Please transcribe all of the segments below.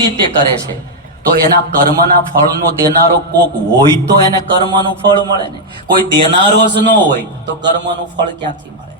રીતે કરે છે તો એના કર્મના ફળનો દેનારો કોક હોય તો એને કર્મનું ફળ મળે ને. કોઈ દેનારો જ ન હોય તો કર્મનું ફળ ક્યાંથી મળે?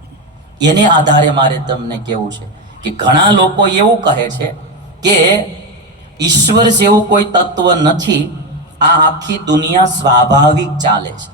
એને આધારે મારે તમને કહેવું છે કે ઘણા લોકો એવું કહે છે કે ઈશ્વર જેવું કોઈ તત્વ નથી, આ આખી દુનિયા સ્વાભાવિક ચાલે છે,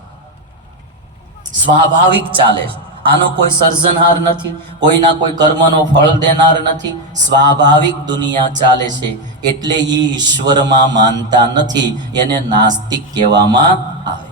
સ્વાભાવિક ચાલે છે, આનો કોઈ સર્જનહાર નથી, કોઈના કોઈ કર્મનો ફળ દેનાર નથી, સ્વાભાવિક દુનિયા ચાલે છે, એટલે એ ઈશ્વરમાં માનતા નથી, એને નાસ્તિક કહેવામાં આવે.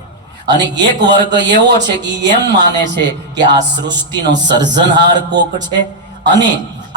અને એક વર્ગ એવો છે કે એમ માને છે કે આ સૃષ્ટિનો સર્જનહાર કોક છે અને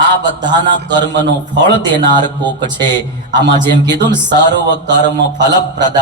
આ બધાના કર્મનો ફળ દેનાર કોક છે. આમાં જેમ કીધું ને સર્વ કર્મ ફલપ્રદઃ,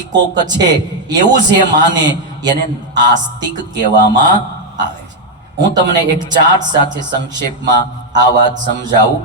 ઈ કોક છે એવું જે માને એને આસ્તિક કહેવામાં આવે છે. હું તમને એક ચાર્ટ સાથે સંક્ષેપમાં આ વાત સમજાવું,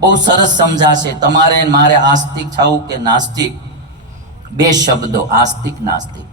બહુ સરસ સમજાશે. તમારે મારે આસ્તિક થવું કે નાસ્તિક, બે શબ્દો આસ્તિક નાસ્તિક.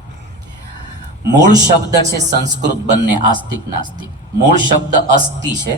મૂળ શબ્દ છે સંસ્કૃત, બંને આસ્તિક નાસ્તિક. મૂળ શબ્દ અસ્તિ છે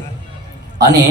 અને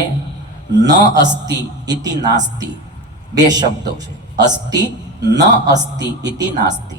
ન અસ્તિ ઇતિ નાસ્તિ, બે શબ્દો છે. અસ્તિ ન અસ્તિ ઇતિ નાસ્તિ.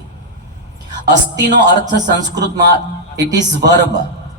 અસ્તિનો અર્થ સંસ્કૃતમાં ઇટ ઇઝ વર્બ.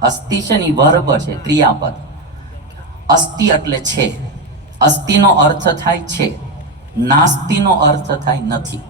અસ્તિ છે ને વર્બ છે, ક્રિયાપદ. અસ્તિ એટલે છે, અસ્તિનો અર્થ થાય છે, નાસ્તિનો અર્થ થાય નથી.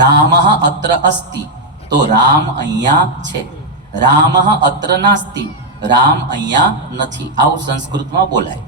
રામઃ અત્ર અસ્તિ, તો રામ અહીંયા છે. રામઃ અત્ર નાસ્તિ, રામ અહીંયા નથી. આવું સંસ્કૃતમાં બોલાય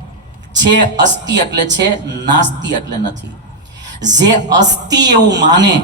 છે. અસ્તિ એટલે છે, નાસ્તિ એટલે નથી. જે અસ્તિ એવું માને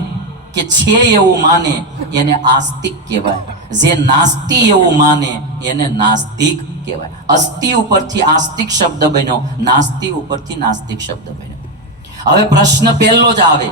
કે છે એવું માને એને આસ્તિક કહેવાય, જે નાસ્તિ એવું માને એને નાસ્તિક કહેવાય. અસ્તિ ઉપરથી આસ્તિક શબ્દ બન્યો, નાસ્તિ ઉપરથી નાસ્તિક શબ્દ બન્યો. હવે પ્રશ્ન પહેલો જ આવે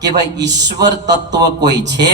કે ભાઈ ઈશ્વર તત્વ કોઈ છે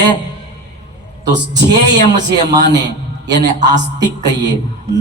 તો છે એમ જે માને એને આસ્તિક કહીએ,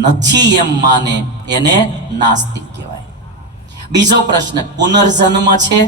નથી એમ માને એને નાસ્તિક કહેવાય. બીજો પ્રશ્ન, પુનર્જન્મ છે?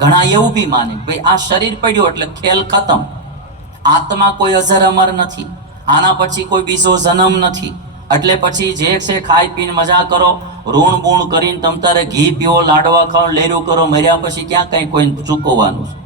ઘણા એવું બી માને ભાઈ આ શરીર પડ્યું એટલે ખેલ ખતમ, આત્મા કોઈ અજર અમર નથી, આના પછી કોઈ બીજો જન્મ નથી, એટલે પછી જે છે ખાઈ પીને મજા કરો, ઋણ બૂણ કરીને તમ તારે ઘી પીવો, લાડવા ખાઓ, લેરું કરો, મર્યા પછી ક્યાં કઈ કોઈ ચૂકવવાનું છે.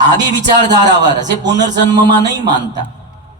આવી વિચારધારા વાળા છે, પુનર્જન્મમાં નહીં માનતા.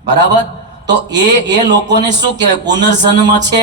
બરાબર? તો એ લોકોને શું કહેવાય? પુનર્જન્મ છે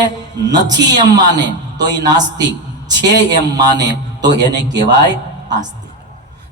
નથી એમ માને તો એ નાસ્તિક, છે એમ માને તો એને કહેવાય આસ્તિક.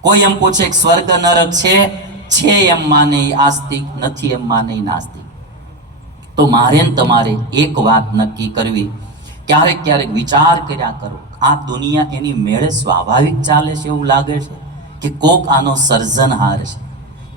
કોઈ એમ પૂછે કે સ્વર્ગ નરક છે એમ માને એ આસ્તિક, નથી એમ માને એ નાસ્તિક. તો મારે ને તમારે એક વાત નક્કી કરવી, ક્યારેક ક્યારેક વિચાર કર્યા કરો, આ દુનિયા એની મેળે સ્વાભાવિક ચાલે છે એવું લાગે છે કે કોક આનો સર્જનહાર છે,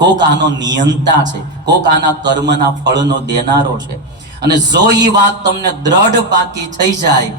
કોક આનો નિયંતા છે, કોક આના કર્મના ફળનો દેનારો છે. અને જો એ વાત તમને દ્રઢ પાકી થઈ જાય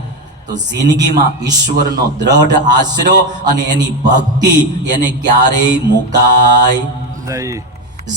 તો જિંદગીમાં ઈશ્વરનો દ્રઢ આશરો અને એની ભક્તિ એને ક્યારેય મુકાય નહીં.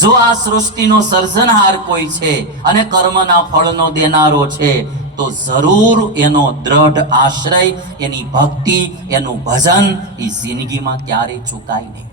જો આ સૃષ્ટિનો સર્જનહાર કોઈ છે અને કર્મના ફળનો દેનારો છે તો જરૂર એનો દ્રઢ આશ્રય, એની ભક્તિ, એનું ભજન એ જિંદગીમાં ક્યારેય ચૂકાય નહીં.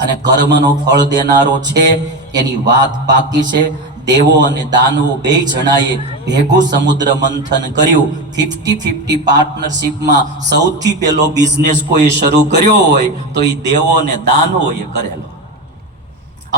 અને કર્મનો ફળ દેનારો છે એની વાત પાકી છે. દેવો અને દાનવો બે જણાએ ભેગું સમુદ્ર મંથન કર્યું. 50-50 પાર્ટનરશિપમાં સૌથી પહેલો બિઝનેસ કોઈ શરૂ કર્યો હોય તો એ દેવો અને દાનવોએ કરેલો.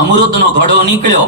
અમૃતનો ઘડો નીકળ્યો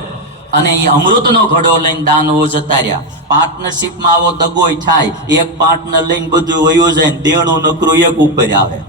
અને એ અમૃતનો ઘડો લઈને દાનવો જતા રહ્યા. પાર્ટનરશિપમાં આવો દગોય થાય, એક પાર્ટનર લઈને બધું વયું જાય, દેણું નકરું એક ઉપર આવે.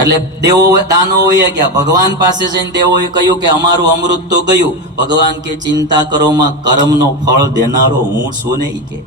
એટલે દેવો દાનવો વયા ગયા. ભગવાન પાસે જઈને દેવોએ કહ્યું કે અમારું અમૃત તો ગયું. ભગવાન કે ચિંતા કરોમાં, કર્મનો ફળ દેનારો હું છું ને ઈ કે.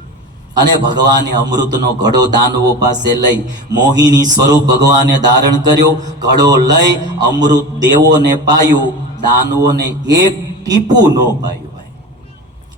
અને ભગવાને અમૃતનો ઘડો દાનવો પાસે લઈ મોહિની સ્વરૂપ ભગવાને ધારણ કર્યો. ઘડો લઈ અમૃત દેવોને પાયું, દાનવોને એક ટીપું ન પાયું.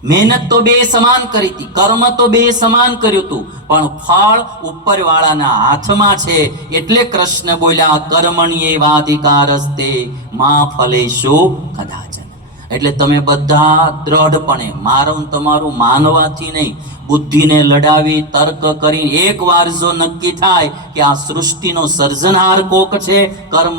મહેનત તો બે સમાન કરી હતી, કર્મ તો બે સમાન કર્યું હતું, પણ ફળ ઉપરવાળાના હાથમાં છે. એટલે કૃષ્ણ બોલ્યા કર્મણ્યેવાધિકારસ્તે મા ફલેષુ કદાચન. એટલે તમે બધા દ્રઢપણે, મારું તમારું માનવાથી નહીં, બુદ્ધિને લડાવી તર્ક કરી એકવાર જો નક્કી થાય કે આ સૃષ્ટિનો સર્જનહાર કોક છે, કર્મ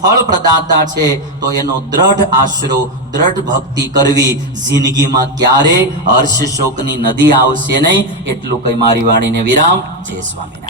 ફળ પ્રદાતા છે, તો એનો દ્રઢ આશરો, દ્રઢ ભક્તિ કરવી. જિંદગીમાં ક્યારે હર્ષ શોકની નદી આવશે નહીં. એટલું કઈ મારી વાણીને વિરામ. જય સ્વામિનારાયણ.